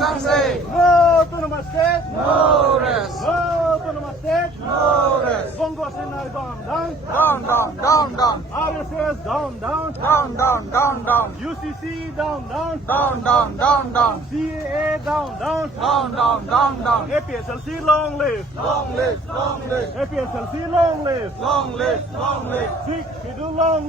Sangse. No to namaste. No rest. No to namaste. No rest. Bongo Sena down, down. Down, down, down, down. RSS down, down. Down, down, down, down. UCC down, down. Down, down, down, down. CAA down, down. Down, down, down, down. APHLC long live. Long live, long live. APHLC long live. Long live, long live. Sikh schedule long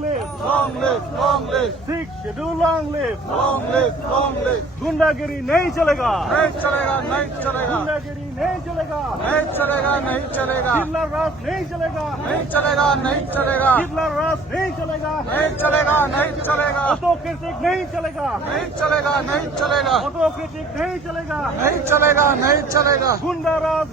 live. Long live, long live. Sikh schedule long live. Long live, long live. गुंडागिरी नहीं चलेगा. नहीं चलेगा, नहीं चलेगा. गुंडागिरी नहीं चलेगा. नहीं चलेगा, नहीं चलेगा. जिला राज नहीं चलेगा. नहीं चलेगा, नहीं चलेगा. जिला राज नहीं चलेगा. नहीं चलेगा, नहीं चलेगा. ऑटोक्रेटिक नहीं चलेगा. नहीं चलेगा, नहीं चलेगा. ऑटोक्रेटिक नहीं चलेगा. नहीं चलेगा, नहीं चलेगा. Goonda raj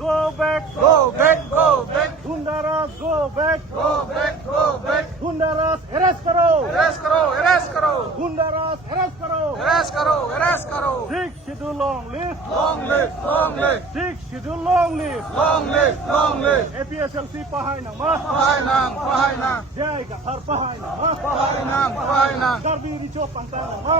go back. Go back, go back. Goonda raj go back. Go back, go back. Goonda raj arrest करो. Arrest करो, arrest करो. गुंडा राज अरेस्ट करो. Arrest करो, arrest करो. Sikh schedule long live. Long live, long live. Sikh schedule long live. Long live, long live. APHLC pahay nama. Pahay nang, pahay nang. Jai ka har pahay nama. Pahay nang, pahay nang. Garbi richo pantang nama.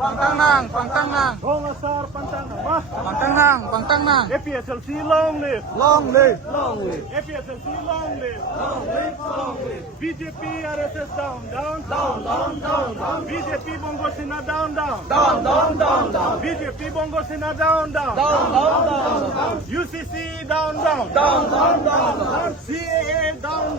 Pangtang nang, pangtang nang. Gongasar pantang nama. Pangtang nang, pangtang nang. APHLC long live. Long live. Long live. APHLC long live. Long live. Long live. BJP RSS down, down, down, down, down, down. BJP Bongo Sena down, down, Down, down, down, down. BJP Bongo Sena down, down, Down, down, down, down. UCC down, down, Down, down, down, down. CAA down,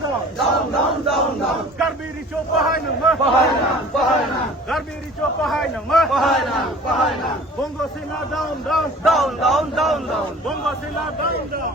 down. Down, down, down, down. Garbi richo pahay nama. Pahay nang, pahay nang. Garbi richo pahay nama. Pahay nang, pahay nang. Bongo Sena down, down. Down, down, down, down. Bongo Sena down, down.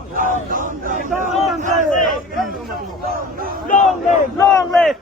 Long live, long live.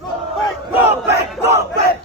Go back, go back. Go back, go back.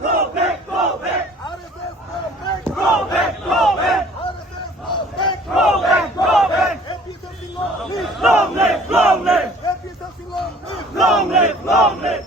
Go back, go back. Go back, go back. Long live, long live. Long live, long live. Long live, long live.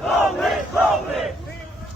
Long live, long live. Long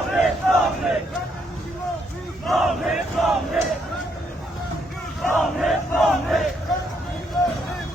live, long live. Long live, long live. Long live, long live.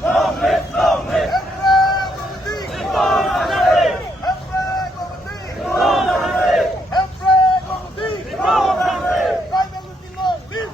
Long live, long live.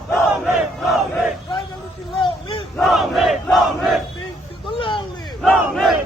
Long live, long live. Long live, long live. Long live,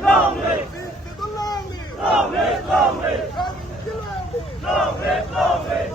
long live. Long live, long live.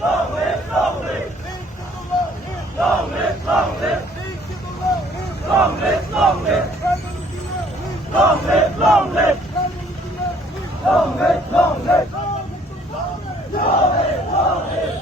Long live, long live. Long live, long live. Long live, long live. Long live, long live. Long live, long live. Long live, long live.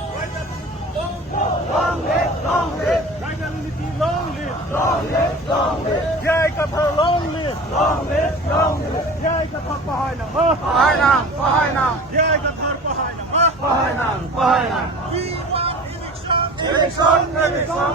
Long live, long live. Unity long live. Long live, long live. Jai Kathar long live. Long live, long live. Jai Kathar pahay nama. Pahay nang, pahay nang. Jai Kathar pahay nama. Pahay nang, pahay nang. We want election. Election, election.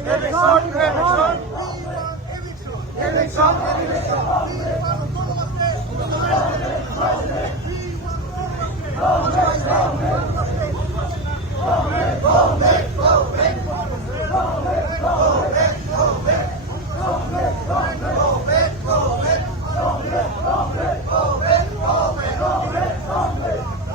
Election, election. Election, election.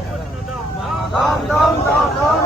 Down, down, down, down.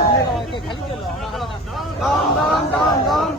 Down, down, down, down.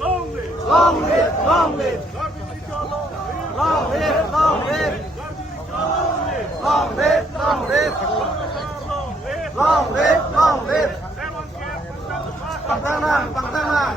Long live. Long live, long live. Long live. Long live, long live. Long live, long live. Long live, long live. Pangtang nang, pangtang nang.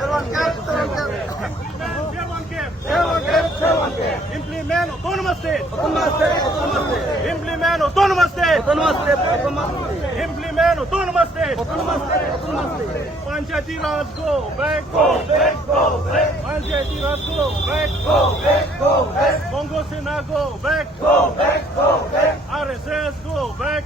Everyone cap, everyone cap. Everyone cap, everyone cap. Implement autonomous state. Autonomous state, autonomous state. Implement autonomous state. Autonomous state, autonomous state. Implement autonomous state. Autonomous state, autonomous state. Panchayati Raj go back. Go back, go back. Panchayati Raj go back. Go back, go back. Bongo Sena go back. Go back, go back. RSS go back.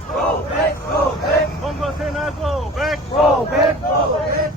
Go back, go back. Bongo Sena go back. Go back, go back.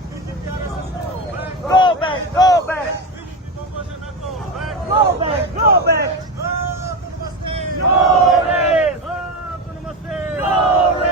Go back, go back. Go back, go back. Glory! Glory!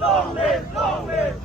Long live, long live.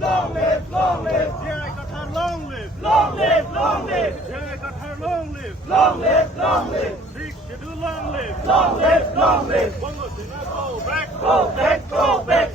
Long live, long live. Jai Kathar long live. Long live, long live. Jai Qatar, long live. Long live, long live. Sikh schedule, long live. Long live, long live. Bongo Sena, go back. Go back, go back.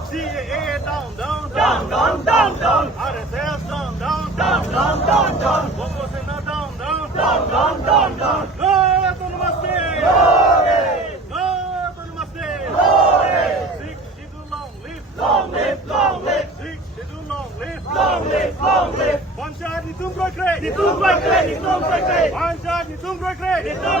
CAA down, down, Down, down, down, down. RSS down, down, Down, down, down, down. Bongo Sena down, down. Down, down, down, down. No autonomy. Glory! No autonomy. Glory! Sikh schedule, long live. Long live, long live. Sikh schedule, long live. Long live, long live. Panchayat Nitum Prokre. Nitum Prokre, Nitum Prokre. Panchayat Nitum Prokre. Nitum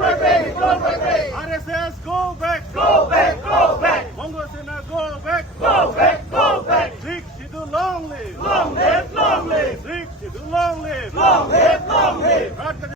Prokre, Nitum Prokre. RSS go back.